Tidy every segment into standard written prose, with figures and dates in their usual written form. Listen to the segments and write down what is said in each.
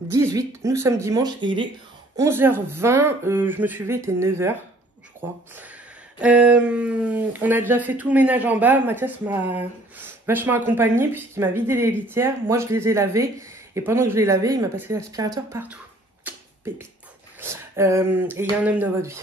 18. Nous sommes dimanche et il est 11h20. Je me suis levée, il était 9h, je crois. On a déjà fait tout le ménage en bas. Mathias m'a vachement accompagné puisqu'il m'a vidé les litières. Moi, je les ai lavées. Et pendant que je les lavais, il m'a passé l'aspirateur partout. Pépite. Et il y a un homme dans votre vie.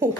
Oh.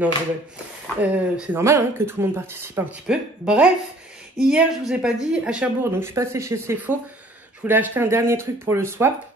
Non, je rigole. C'est normal hein, que tout le monde participe un petit peu. Bref, hier, je vous ai pas dit, à Cherbourg, donc je suis passée chez Cefo. Je voulais acheter un dernier truc pour le swap.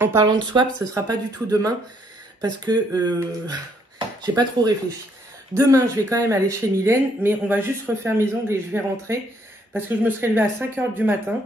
En parlant de swap, ce sera pas du tout demain parce que j'ai pas trop réfléchi. Demain, je vais quand même aller chez Mylène, mais on va juste refaire mes ongles et je vais rentrer parce que je me serais levée à 5 h du matin.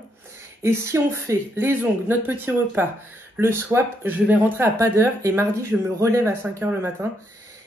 Et si on fait les ongles, notre petit repas, le swap, je vais rentrer à pas d'heure et mardi, je me relève à 5 h le matin.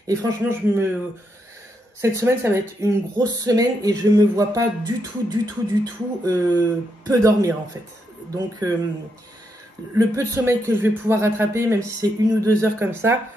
Et franchement, cette semaine, ça va être une grosse semaine et je me vois pas du tout peu dormir en fait. Donc, le peu de sommeil que je vais pouvoir rattraper, même si c'est 1 ou 2 heures comme ça,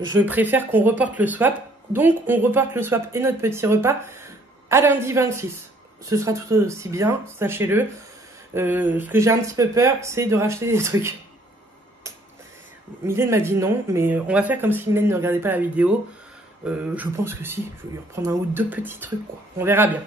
je préfère qu'on reporte le swap. Donc, on reporte le swap et notre petit repas à lundi 26. Ce sera tout aussi bien, sachez-le. Ce que j'ai un petit peu peur, c'est de racheter des trucs. Mylène m'a dit non, mais on va faire comme si Mylène ne regardait pas la vidéo. Je pense que si, je vais lui reprendre 1 ou 2 petits trucs, quoi. On verra bien.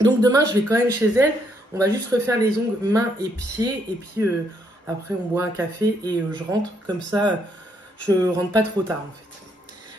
Donc demain, je vais quand même chez elle. On va juste refaire les ongles mains et pieds. Et puis après, on boit un café et je rentre. Comme ça, je rentre pas trop tard, en fait.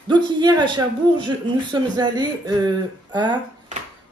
Donc hier, à Cherbourg, nous sommes allés à...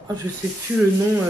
Oh, je sais plus le nom...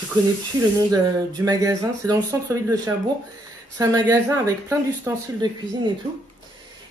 Je connais plus le nom du magasin. C'est dans le centre-ville de Cherbourg. C'est un magasin avec plein d'ustensiles de cuisine et tout.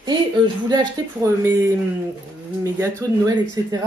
Et je voulais acheter pour mes gâteaux de Noël, etc.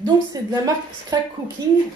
Donc, c'est de la marque Scrap Cooking.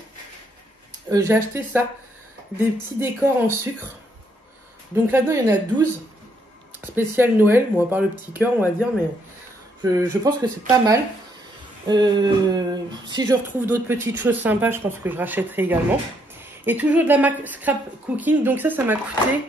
J'ai acheté ça. Des petits décors en sucre. Donc, là-dedans, il y en a 12. Spécial Noël. Bon, à part le petit cœur, on va dire. Mais je pense que c'est pas mal. Si je retrouve d'autres petites choses sympas, je pense que je rachèterai également. Et toujours de la marque Scrap Cooking. Donc ça m'a coûté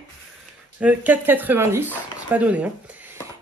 4,90. C'est pas donné. Hein.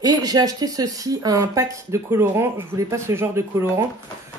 Et j'ai acheté ceci, un pack de colorants. Je voulais pas ce genre de colorant.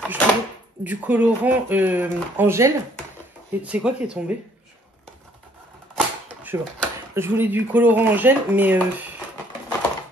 Je voulais du colorant en gel. C'est quoi qui est tombé? Je sais pas. Je voulais du colorant en gel, mais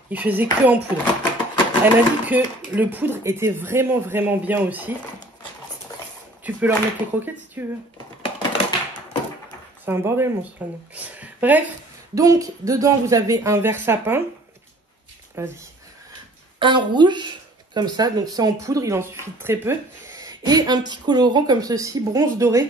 il faisait que en poudre. Elle m'a dit que le poudre était vraiment bien aussi. Tu peux leur mettre les croquettes si tu veux. C'est un bordel, mon crâne. Bref, donc, dedans, vous avez un vert sapin. Vas-y. Un rouge, comme ça. Donc, c'est en poudre, il en suffit de très peu. Et un petit colorant comme ceci, bronze doré.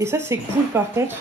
Et ça, c'est cool, par contre.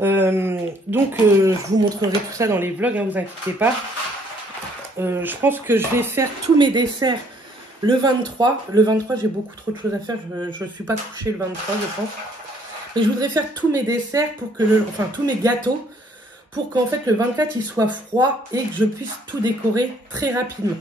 Je vous montrerai tout ça dans les vlogs, hein, vous inquiétez pas. Je pense que je vais faire tous mes desserts le 23. Le 23, j'ai beaucoup trop de choses à faire. Je ne suis pas couchée le 23, je pense. Et je voudrais faire tous mes desserts pour que tous mes gâteaux pour qu'en fait le 24 il soit froid et que je puisse tout décorer très rapidement.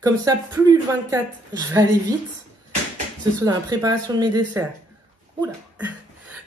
Comme ça, plus le 24 je vais aller vite, que ce soit dans la préparation de mes desserts. Oula.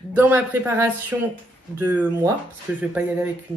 Dans ma préparation de moi, parce que je vais pas y aller avec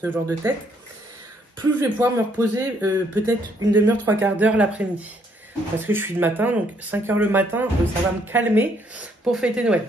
ce genre de tête, plus je vais pouvoir me reposer peut-être 1 demi-heure, 3/4 d'heure l'après-midi. Parce que je suis le matin, donc 5 h le matin, ça va me calmer pour fêter Noël.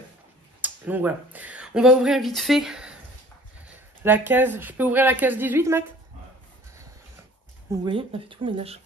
Donc voilà. On va ouvrir vite fait la case. Je peux ouvrir la case 18, Matt? Vous voyez, on a fait tout le ménage.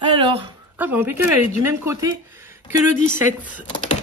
Alors, ah bah impeccable, elle est du même côté que le 17.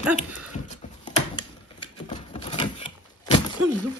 Hop. Oh, dis donc.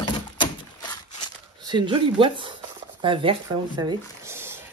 C'est une jolie boîte. Pas verte, hein, vous savez.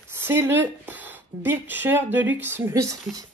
C'est le Bircher Deluxe Muesli.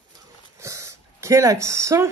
Quel accent!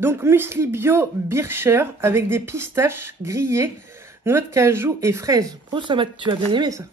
Donc, muesli bio Bircher avec des pistaches grillées, noix de cajou et fraises. Oh, ça va, tu vas bien aimer ça.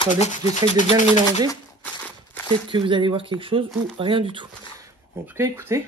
Attendez, j'essaye de bien le mélanger. Peut-être que vous allez voir quelque chose ou rien du tout. En tout cas, écoutez,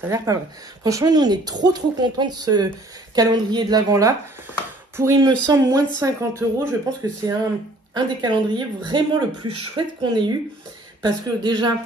ça a l'air pas mal. Franchement, nous, on est trop contents de ce calendrier de l'Avent là. Pour, il me semble, moins de 50 €. Je pense que c'est un des calendriers vraiment le plus chouette qu'on ait eu. Parce que déjà...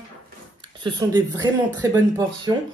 Ce sont des vraiment très bonnes portions.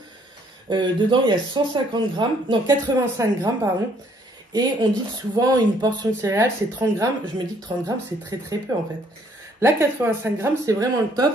Dedans, il y a 150 grammes, non 85 grammes, pardon. Et on dit que souvent, une portion de céréales, c'est 30 grammes. Je me dis que 30 grammes, c'est très peu en fait. Là, 85 grammes, c'est vraiment le top.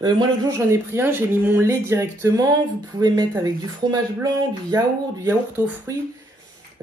Moi, l'autre jour, j'en ai pris un. J'ai mis mon lait directement. Vous pouvez mettre avec du fromage blanc, du yaourt aux fruits.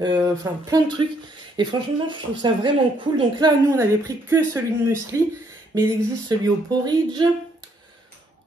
Enfin, plein de trucs. Et franchement, je trouve ça vraiment cool. Donc là, nous, on avait pris que celui de muesli. Mais il existe celui au porridge.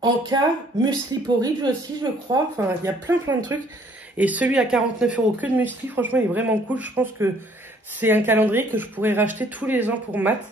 Anka, muesli porridge aussi, je crois. Enfin, il y a plein de trucs. Et celui à 49 € que de muesli, franchement, il est vraiment cool. Je pense que c'est un calendrier que je pourrais racheter tous les ans pour Matt.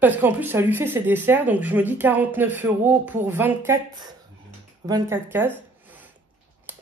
Parce qu'en plus, ça lui fait ses desserts. Donc, je me dis 49 € pour 24 cases.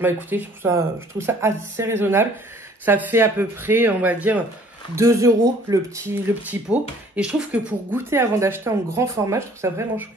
Bah, écoutez, je trouve ça assez raisonnable. Ça fait à peu près, on va dire, 2 € le petit pot. Et je trouve que pour goûter avant d'acheter en grand format, je trouve ça vraiment chouette.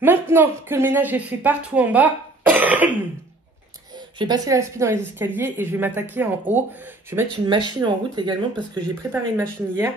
Maintenant que le ménage est fait partout en bas, je vais passer la spie dans les escaliers et je vais m'attaquer en haut. Je vais mettre une machine en route également parce que j'ai préparé une machine hier.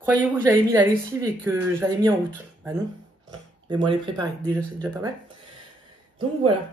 Croyez-vous que j'avais mis la lessive et que je l'avais mis en route? Bah non. Mais moi, elle est préparée. Déjà, c'est déjà pas mal. Donc voilà.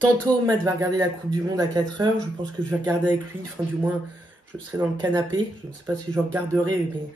Tantôt, Matt va regarder la Coupe du Monde à 4 h. Je pense que je vais regarder avec lui. Enfin, du moins, je serai dans le canapé. Je ne sais pas si je regarderai, mais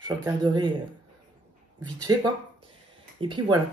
je regarderai vite fait, quoi. Et puis voilà.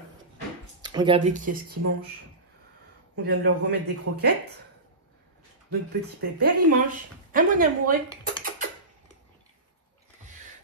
Regardez qui est-ce qui mange. On vient de leur remettre des croquettes. Donc, petit pépère, il mange. Ah, mon amoureux.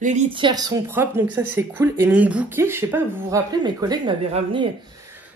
Les litières sont propres, donc ça, c'est cool. Et mon bouquet, je sais pas, vous vous rappelez, mes collègues m'avaient ramené...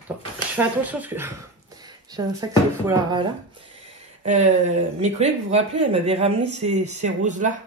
Attends, je fais attention parce que j'ai un saxophone là. Mes collègues, vous vous rappelez, elles m'avaient ramené ces roses-là.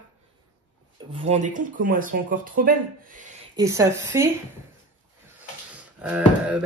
Vous vous rendez compte comment elles sont encore trop belles? Et ça fait...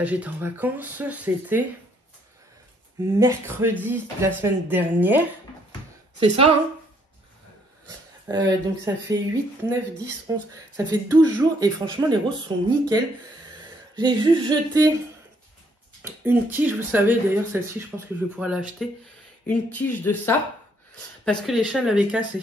j'étais en vacances, c'était mercredi de la semaine dernière. C'est ça, hein? Donc ça fait 8, 9, 10, 11. Ça fait 12 jours et franchement, les roses sont nickel. J'ai juste jeté une tige, vous savez, d'ailleurs celle-ci, je pense que je vais pouvoir l'acheter. Une tige de ça, parce que les chats l'avaient cassée.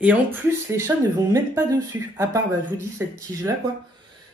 Et en plus, les chats ne vont même pas dessus. À part, je vous dis, cette tige-là, quoi.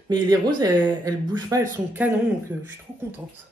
Mais les roses, elles bougent pas, elles sont canons, donc je suis trop contente.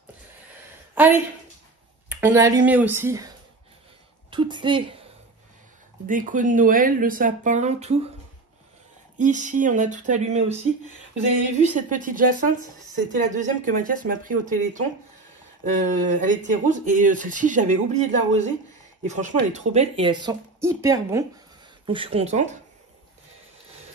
Allez, on a allumé aussi toutes les décos de Noël, le sapin, tout. Ici, on a tout allumé aussi. Vous avez vu cette petite jacinthe? C'était la deuxième que Mathias m'a pris au Téléthon. Elle était rose et celle-ci, j'avais oublié de l'arroser. Et franchement, elle est trop belle et elle sent hyper bon. Donc, je suis contente.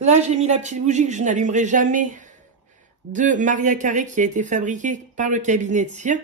Là, j'ai mis la petite bougie que je n'allumerai jamais de Maria Carré qui a été fabriquée par le cabinet de cire.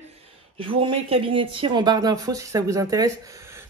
Je vous remets le cabinet de cire en barre d'infos si ça vous intéresse.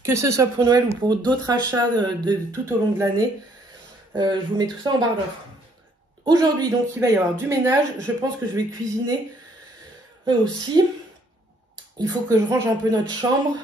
Que ce soit pour Noël ou pour d'autres achats tout au long de l'année. Je vous mets tout ça en barre d'infos. Aujourd'hui, donc, il va y avoir du ménage. Je pense que je vais cuisiner aussi. Il faut que je range un peu notre chambre.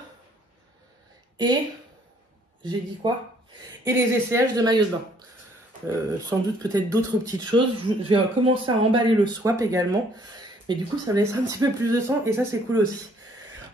Et, j'ai dit quoi? Et les essayages de maillot de bain. Sans doute peut-être d'autres petites choses. Je vais commencer à emballer le swap également. Mais du coup, ça me laisse un petit peu plus de temps. Et ça, c'est cool aussi.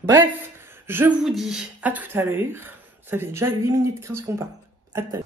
Bref, je vous dis à tout à l'heure. Ça fait déjà 8 minutes 15 qu'on parle. À tout à l'heure.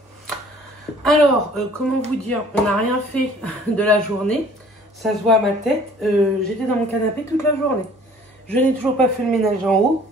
Alors, comment vous dire, on n'a rien fait de la journée. Ça se voit à ma tête. J'étais dans mon canapé toute la journée. Je n'ai toujours pas fait le ménage en haut.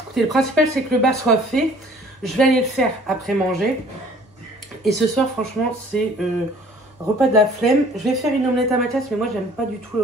Écoutez, le principal, c'est que le bas soit fait. Je vais aller le faire après manger. Et ce soir, franchement, c'est repas de la flemme. Je vais faire une omelette à Mathias, mais moi, j'aime pas du tout...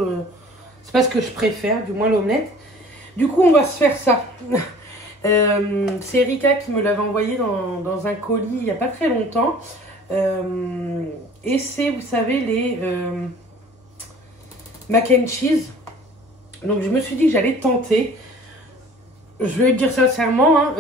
c'est pas ce que je préfère, du moins l'omelette. Du coup, on va se faire ça. C'est Erika qui me l'avait envoyé dans un colis il n'y a pas très longtemps. Et c'est, vous savez, les mac and cheese. Donc, je me suis dit que j'allais tenter. Je vais le dire sincèrement, hein,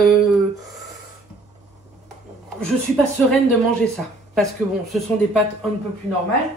je suis pas sereine de manger ça. Parce que bon, ce sont des pâtes un peu plus normales.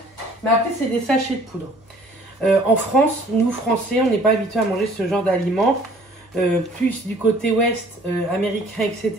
Mais après, c'est des sachets de poudre. En France, nous, Français, on n'est pas habitués à manger ce genre d'aliments. Plus du côté ouest, américain, etc.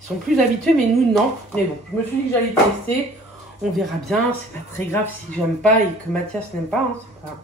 Ils sont plus habitués, mais nous, non. Mais bon, je me suis dit que j'allais tester. On verra bien. C'est pas très grave si j'aime pas et que Mathias n'aime pas. Hein, c'est pas...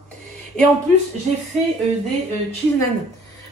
Et en plus, j'ai fait des cheese naan.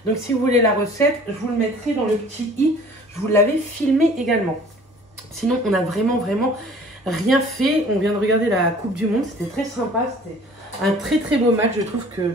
Donc, si vous voulez la recette, je vous le mettrai dans le petit i. Je vous l'avais filmé également. Sinon, on n'a vraiment rien fait. On vient de regarder la Coupe du Monde. C'était très sympa. C'était un très beau match. Je trouve que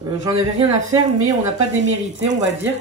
j'en avais rien à faire, mais on n'a pas démérité, on va dire.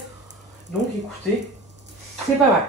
Donc, écoutez, c'est pas mal.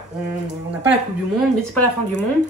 On n'a pas la Coupe du Monde, mais c'est pas la fin du monde.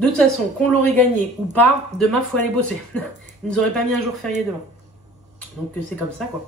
De toute façon, qu'on l'aurait gagné ou pas, demain, il faut aller bosser. Ils nous auraient pas mis un jour férié demain. Donc, c'est comme ça, quoi.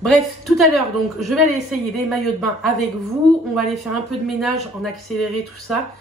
Bref, tout à l'heure, donc, je vais aller essayer les maillots de bain avec vous. On va aller faire un peu de ménage en accéléré, tout ça.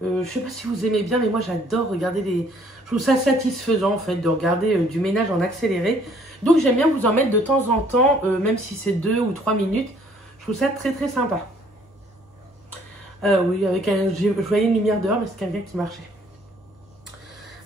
Je sais pas si vous aimez bien, mais moi j'adore regarder les... Je trouve ça satisfaisant en fait de regarder du ménage en accéléré. Donc j'aime bien vous en mettre de temps en temps, même si c'est 2 ou 3 minutes. Je trouve ça très très sympa. Oui, avec je voyais une lumière dehors, mais c'est quelqu'un qui marchait.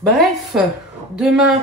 Bref, demain,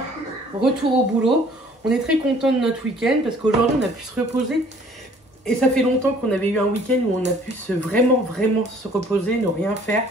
retour au boulot. On est très content de notre week-end parce qu'aujourd'hui on a pu se reposer. Et ça fait longtemps qu'on avait eu un week-end où on a pu vraiment se reposer, ne rien faire.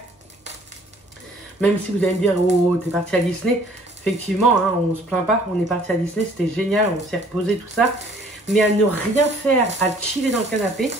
Même si vous allez me dire, oh, t'es parti à Disney. Effectivement, hein, on se plaint pas, on est parti à Disney, c'était génial, on s'est reposé, tout ça. Mais à ne rien faire, à chiller dans le canapé,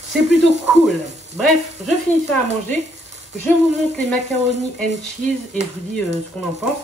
c'est plutôt cool. Bref, je finis ça à manger. Je vous montre les macaronis and cheese et je vous dis ce qu'on en pense.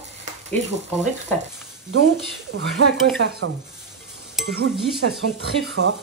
Et je vous reprendrai tout à l'heure. Donc, voilà à quoi ça ressemble. Je vous le dis, ça sent très fort.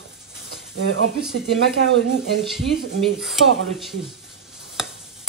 En plus, c'était macaroni and cheese, mais fort le cheese.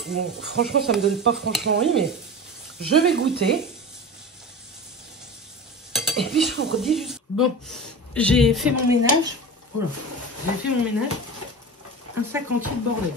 Bon, franchement, ça me donne pas franchement envie, mais je vais goûter. Et puis, je vous redis juste... Bon, j'ai fait mon ménage. Voilà, j'ai fait mon ménage. Un sac entier de bordel.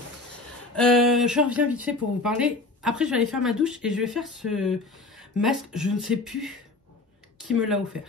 Je reviens vite fait pour vous parler. Après, je vais aller faire ma douche et je vais faire ce masque. Je ne sais plus qui me l'a offert.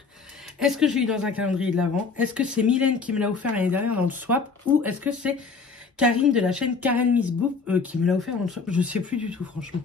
Est-ce que j'ai eu dans un calendrier de l'Avent? Est-ce que c'est Mylène qui me l'a offert l'année dernière dans le swap? Ou est-ce que c'est Karine de la chaîne Karen Miss Boop qui me l'a offert dans le swap? Je ne sais plus du tout, franchement.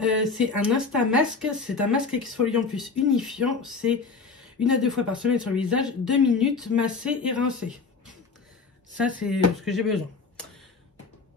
C'est un Insta masque. C'est un masque exfoliant plus unifiant. C'est 1 à 2 fois par semaine sur le visage. 2 minutes, masser et rincer. Ça, c'est ce que j'ai besoin.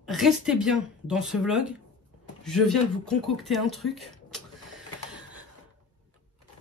Restez bien dans ce vlog. Je viens de vous concocter un truc.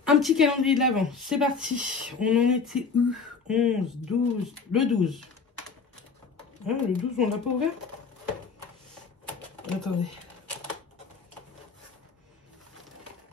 Un petit calendrier de l'Avent, c'est parti. On en était où? 11, 12, le 12. Ah, le 12, on l'a pas ouvert? Attendez.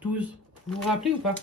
12, vous vous rappelez ou pas?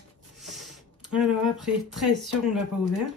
Alors après, 13, sûr, on l'a pas ouvert.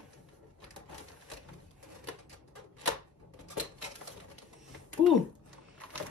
Oh,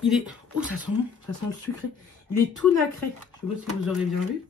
il est... Oh, ça sent bon, ça sent le sucré. Il est tout nacré. Je sais pas si vous aurez bien vu.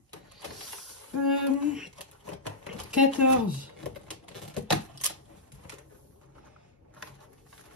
14.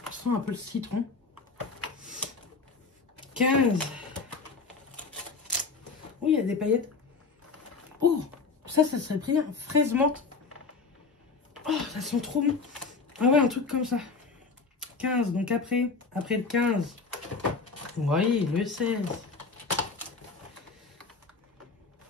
Ça sent un peu le citron. 15. Oh, il y a des paillettes. Oh, ça serait bien. Fraise menthe. Oh, ça sent trop bon. Ah ouais, un truc comme ça. 15, donc après le 15. Vous voyez, le 16.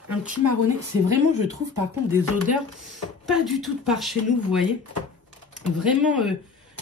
Un petit marronné. C'est vraiment, je trouve, par contre, des odeurs pas du tout de par chez nous, vous voyez. Vraiment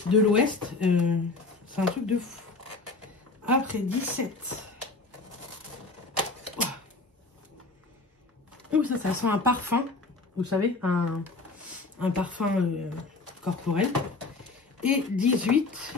de l'Ouest. C'est un truc de fou. Après, 17. Oh, ça sent un parfum. Vous savez, un parfum corporel. Et 18.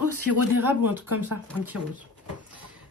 Oh, sirop d'érable ou un truc comme ça. Un petit rose.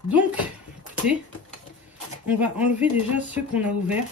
Donc, écoutez, on va enlever déjà ceux qu'on a ouverts.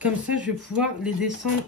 Comme ça, je vais pouvoir les descendre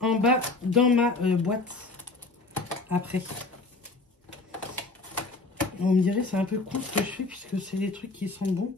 en bas dans ma boîte après. On me dirait c'est un peu cool ce que je fais puisque c'est des trucs qui sont bons.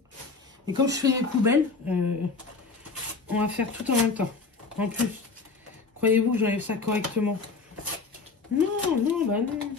Et comme je fais les poubelles, on va faire tout en même temps. En plus, croyez-vous que j'enlève ça correctement? Non, bah non.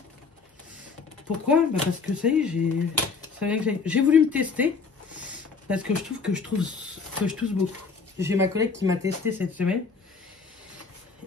Pourquoi? Bah parce que ça y est, j'ai voulu me tester. Parce que je trouve que je tousse beaucoup. J'ai ma collègue qui m'a testé cette semaine.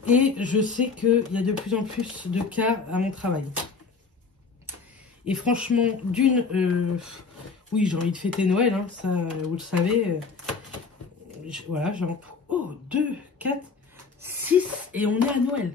Et je sais qu'il y a de plus en plus de cas à mon travail. Et franchement, oui, j'ai envie de fêter Noël, hein, ça, vous le savez. Voilà, oh, 2, 4, 6 et on est à Noël.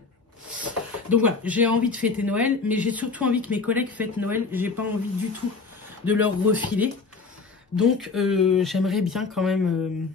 Donc voilà, j'ai envie de fêter Noël, mais j'ai surtout envie que mes collègues fêtent Noël. J'ai pas envie du tout de leur refiler. Donc, j'aimerais bien quand même...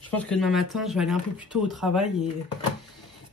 je pense que demain matin, je vais aller un peu plus tôt au travail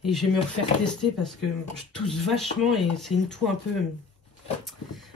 et je vais me refaire tester parce que je tousse vachement et c'est une toux un peu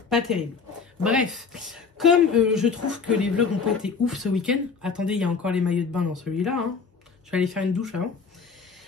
pas terrible. Bref, comme je trouve que les vlogs n'ont pas été ouf ce week-end. Attendez, il y a encore les maillots de bain dans celui-là. Hein. Je vais aller faire une douche avant.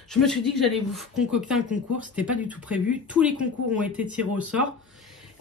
Je me suis dit que j'allais vous concocter un concours. C'était pas du tout prévu. Tous les concours ont été tirés au sort.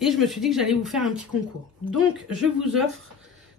Et je me suis dit que j'allais vous faire un petit concours. Donc, je vous offre...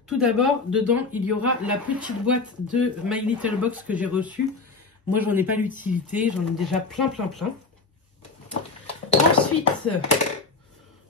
Tout d'abord, dedans, il y aura la petite boîte de My Little Box que j'ai reçue. Moi, j'en ai pas l'utilité. J'en ai déjà plein. Ensuite,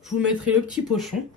Je vous mettrai le petit pochon.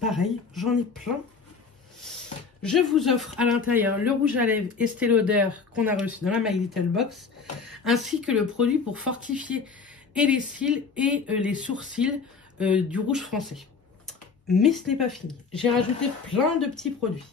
Pareil, j'en ai plein. Je vous offre à l'intérieur le rouge à lèvres Estée Lauder qu'on a reçu dans la My Little Box, ainsi que le produit pour fortifier et les cils et les sourcils du rouge français. Mais ce n'est pas fini. J'ai rajouté plein de petits produits.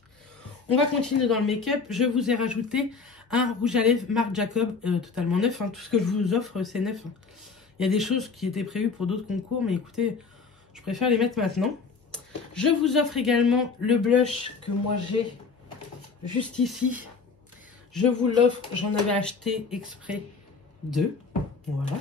On va continuer dans le make-up. Je vous ai rajouté un rouge à lèvres Marc Jacob totalement neuf. Hein. Tout ce que je vous offre, c'est neuf. Hein. Il y a des choses qui étaient prévues pour d'autres concours, mais écoutez, je préfère les mettre maintenant. Je vous offre également le blush que moi j'ai juste ici. Je vous l'offre, j'en avais acheté exprès 2. Voilà.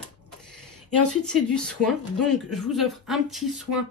Et ensuite, c'est du soin. Donc, je vous offre un petit soin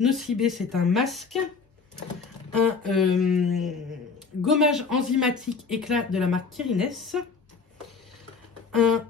Nocibé, c'est un masque. Un gommage enzymatique éclat de la marque Kirines. Un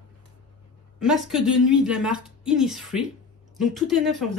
masque de nuit de la marque Innisfree. Donc, tout est neuf. Hein.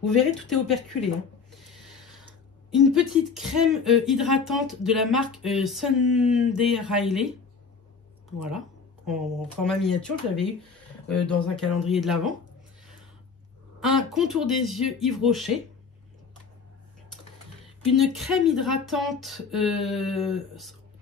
Vous verrez, tout est operculé. Hein. Une petite crème hydratante de la marque Sunday Riley. Voilà. En format miniature, je l'avais eu dans un calendrier de l'Avent. Un contour des yeux Yves Rocher. Une crème hydratante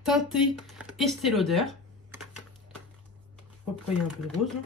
teintée Estée Lauder. Pourquoi il y a un peu de rose là.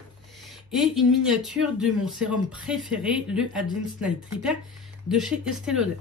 Et une miniature de mon sérum préféré, le Advanced Night Repair de chez Estée Lauder.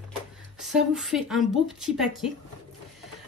Ça vous fait un beau petit paquet.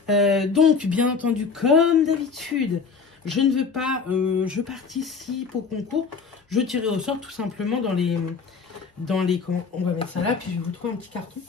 Donc, bien entendu, comme d'habitude, je ne veux pas, je participe au concours. Je tirerai au sort tout simplement dans les comment, on va mettre ça là, puis je vais vous trouver un petit carton.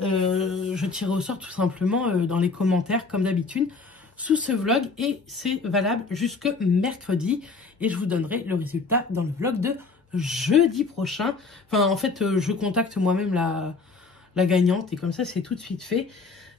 Je tirerai au sort tout simplement dans les commentaires, comme d'habitude, sous ce vlog. Et c'est valable jusque mercredi. Et je vous donnerai le résultat dans le vlog de jeudi prochain. Enfin, en fait, je contacte moi-même la gagnante. Et comme ça, c'est tout de suite fait.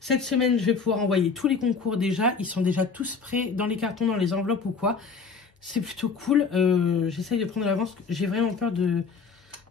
Cette semaine, je vais pouvoir envoyer tous les concours déjà. Ils sont déjà tous prêts dans les cartons, dans les enveloppes ou quoi. C'est plutôt cool. J'essaye de prendre de l'avance. J'ai vraiment peur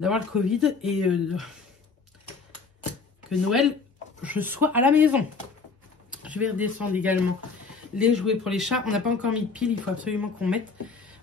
d'avoir le Covid et que Noël, je sois à la maison. Je vais redescendre également les jouets pour les chats. On n'a pas encore mis de pile. Il faut absolument qu'on mette.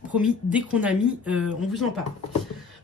Promis, dès qu'on a mis, on vous en parle.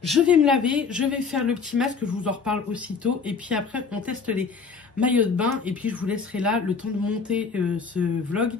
Je vais me laver. Je vais faire le petit masque. Je vous en reparle aussitôt. Et puis après, on teste les maillots de bain. Et puis, je vous laisserai là le temps de monter ce vlog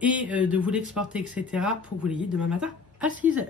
et de vous l'exporter, etc. pour que vous l'ayez demain matin à 6 h.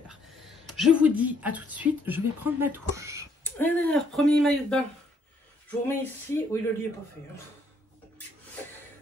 Je vous dis à tout de suite. Je vais prendre ma douche. Alors, premier maillot de bain. Je vous remets ici. Oui, le lit n'est pas fait. Hein.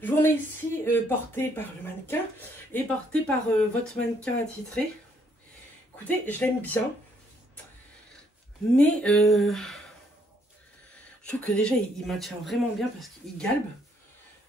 Je vous remets ici porté par le mannequin et porté par votre mannequin attitré. Écoutez, je l'aime bien. Mais je trouve que déjà, il maintient vraiment bien parce qu'il galbe.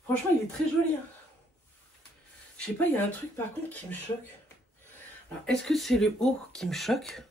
Franchement, il est très joli. Hein. Je sais pas, il y a un truc par contre qui me choque. Alors, est-ce que c'est le haut qui me choque?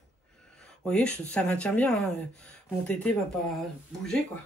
Vous voyez, ça maintient bien. Hein. Mon tété va pas bouger, quoi.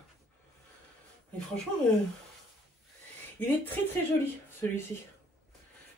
Et franchement, il est très très joli, celui-ci.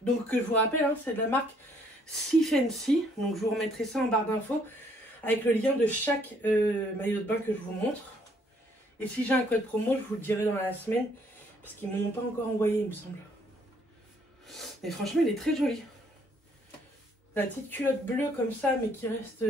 Donc, je vous rappelle, hein, c'est de la marque Si Fancy. Donc, je vous remettrai ça en barre d'infos avec le lien de chaque maillot de bain que je vous montre. Et si j'ai un code promo, je vous le dirai dans la semaine. Parce qu'ils ne m'ont pas encore envoyé, il me semble. Et franchement, il est très joli. La petite culotte bleue comme ça, mais qui reste...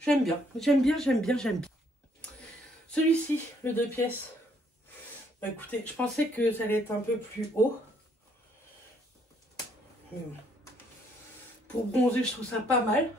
J'aime bien. J'aime bien, j'aime bien, j'aime bien. Celui-ci, le 2 pièces. Bah, écoutez, je pensais que ça allait être un peu plus haut. Pour bronzer, je trouve ça pas mal.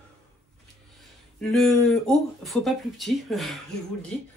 Le haut, il ne faut pas plus petit, je vous le dis.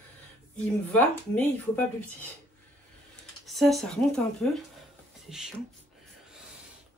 Il me va, mais il ne faut pas plus petit. Ça remonte un peu. C'est chiant.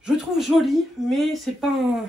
Je le trouve joli, mais c'est pas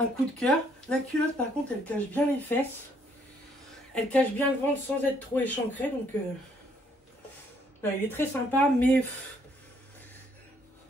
un coup de cœur. La culotte, par contre, elle cache bien les fesses. Elle cache bien le ventre sans être trop échancrée. Donc, là, il est très sympa, mais...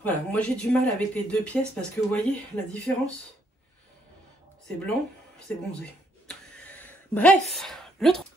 Voilà, moi j'ai du mal avec les 2 pièces parce que vous voyez la différence. C'est blanc, c'est bronzé. Bref,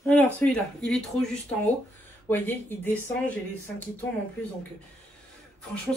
alors celui-là, il est trop juste en haut. Vous voyez, il descend, j'ai les seins qui tombent en plus. Donc, franchement,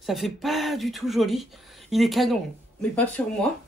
ça fait pas du tout joli. Il est canon, mais pas sur moi.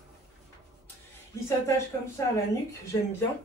Il s'attache comme ça à la nuque, j'aime bien.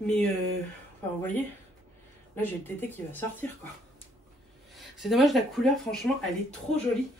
Mais, enfin, vous voyez, là j'ai le tété qui va sortir, quoi. C'est dommage, la couleur, franchement, elle est trop jolie.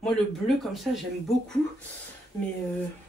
Moi, le bleu comme ça, j'aime beaucoup. Mais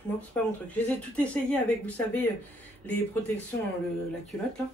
non, c'est pas mon truc. Je les ai toutes essayées avec, vous savez, les protections, la culotte, là.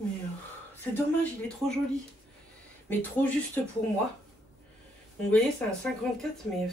Mais c'est dommage, il est trop joli. Mais trop juste pour moi. Donc vous voyez, c'est un 54, mais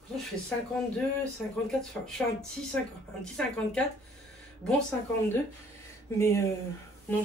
pourtant je fais 52, 54. Enfin, je fais un petit 54. Bon 52. Mais non,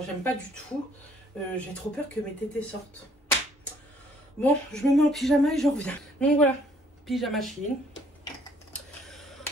j'aime pas du tout. J'ai trop peur que mes tétés sortent. Bon, je me mets en pyjama et je reviens. Donc voilà, pyjama Shein.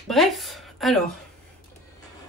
Bref, alors,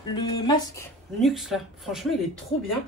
le masque Nuxe là, franchement il est trop bien.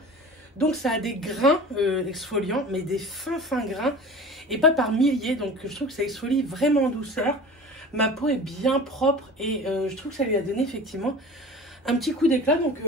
Donc ça a des grains exfoliants, mais des fins grains et pas par milliers. Donc je trouve que ça exfolie vraiment en douceur. Ma peau est bien propre et je trouve que ça lui a donné effectivement un petit coup d'éclat. Donc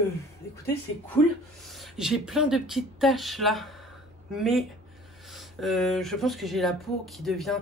écoutez, c'est cool. J'ai plein de petites taches là, mais je pense que j'ai la peau qui devient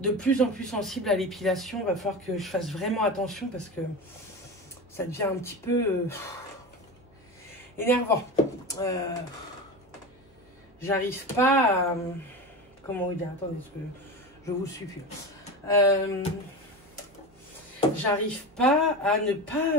de plus en plus sensible à l'épilation. Il va falloir que je fasse vraiment attention parce que ça devient un petit peu énervant. J'arrive pas à... Comment vous dire? Attendez, parce que je vous suis plus. J'arrive pas à ne pas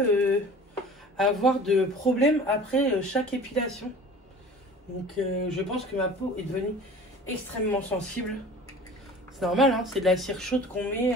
avoir de problème après chaque épilation. Donc je pense que ma peau est devenue extrêmement sensible. C'est normal, hein, c'est de la cire chaude qu'on met.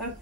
Hop.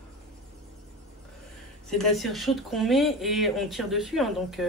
C'est de la cire chaude qu'on met et on tire dessus. Hein, donc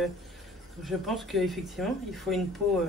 je pense qu'effectivement, il faut une peau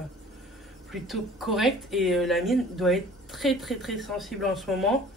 plutôt correcte. Et la mienne doit être très sensible en ce moment.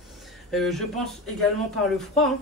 Je pense également par le froid. Hein.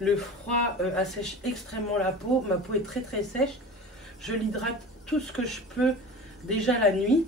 Le froid assèche extrêmement la peau. Ma peau est très sèche. Je l'hydrate tout ce que je peux déjà la nuit.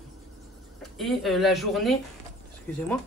Et la journée, excusez-moi.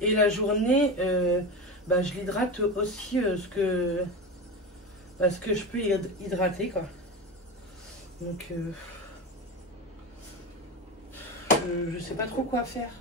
Et la journée, je l'hydrate aussi ce que je peux hydrater, quoi. Donc, je sais pas trop quoi faire.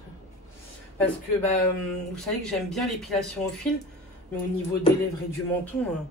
Parce que, vous savez que j'aime bien l'épilation au fil. Mais au niveau des lèvres et du menton,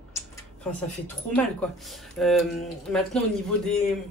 enfin, ça fait trop mal, quoi. Maintenant, au niveau des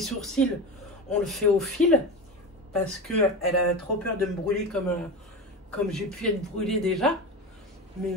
sourcils, on le fait au fil. Parce qu'elle a trop peur de me brûler comme j'ai pu être brûlée déjà. Mais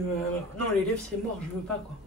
non, les lèvres, c'est mort, je veux pas, quoi.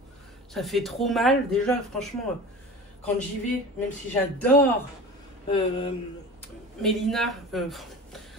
Ça fait trop mal. Déjà, franchement, quand j'y vais, même si j'adore Mélina,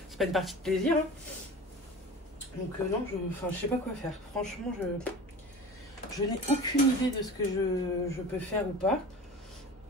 c'est pas une partie de plaisir. Hein. Donc non, je sais pas quoi faire. Franchement, je n'ai aucune idée de ce que je peux faire ou pas.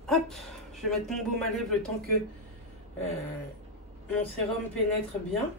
Hop, je vais mettre mon baume à lèvres le temps que mon sérum pénètre bien.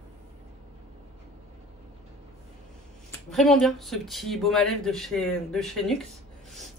Vraiment bien, ce petit baume à lèvres de chez Nuxe.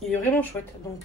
Il est vraiment chouette. Donc,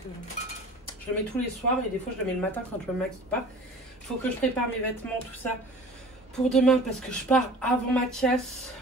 je le mets tous les soirs et des fois, je le mets le matin quand je me maquille pas. Il faut que je prépare mes vêtements, tout ça, pour demain parce que je pars avant Mathias.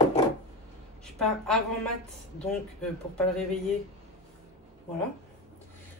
Je pars avant Math, donc pour pas le réveiller. Voilà.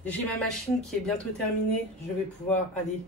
J'ai ma machine qui est bientôt terminée. Je vais pouvoir aller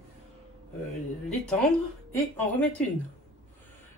l'étendre et en remettre une.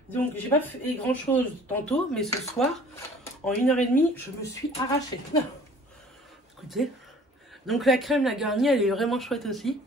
Donc, j'ai pas fait grand chose tantôt, mais ce soir, en 1h30, je me suis arrachée. Écoutez. Donc, la crème, la Garnier, elle est vraiment chouette aussi.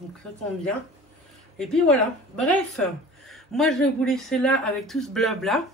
Donc, ça tombe bien. Et puis voilà. Bref, moi, je vais vous laisser là avec tout ce blabla.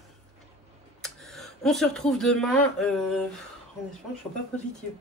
On se retrouve demain. En espérant que je ne sois pas positive.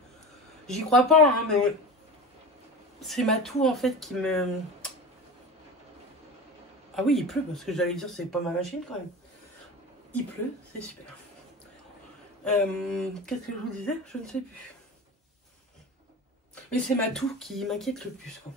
J'y crois pas, hein, mais c'est ma toux, en fait, qui me... Ah oui, il pleut, parce que j'allais dire, c'est pas ma machine, quand même. Il pleut, c'est super. Qu'est-ce que je vous disais? Je ne sais plus. Mais c'est ma toux qui m'inquiète le plus, quoi.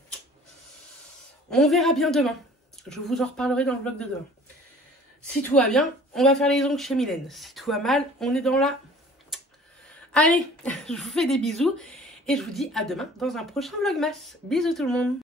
On verra bien demain. Je vous en reparlerai dans le vlog de demain. Si tout va bien, on va faire les ongles chez Mylène. Si tout va mal, on est dans la... Allez, je vous fais des bisous. Et je vous dis à demain dans un prochain vlogmas. Bisous tout le monde.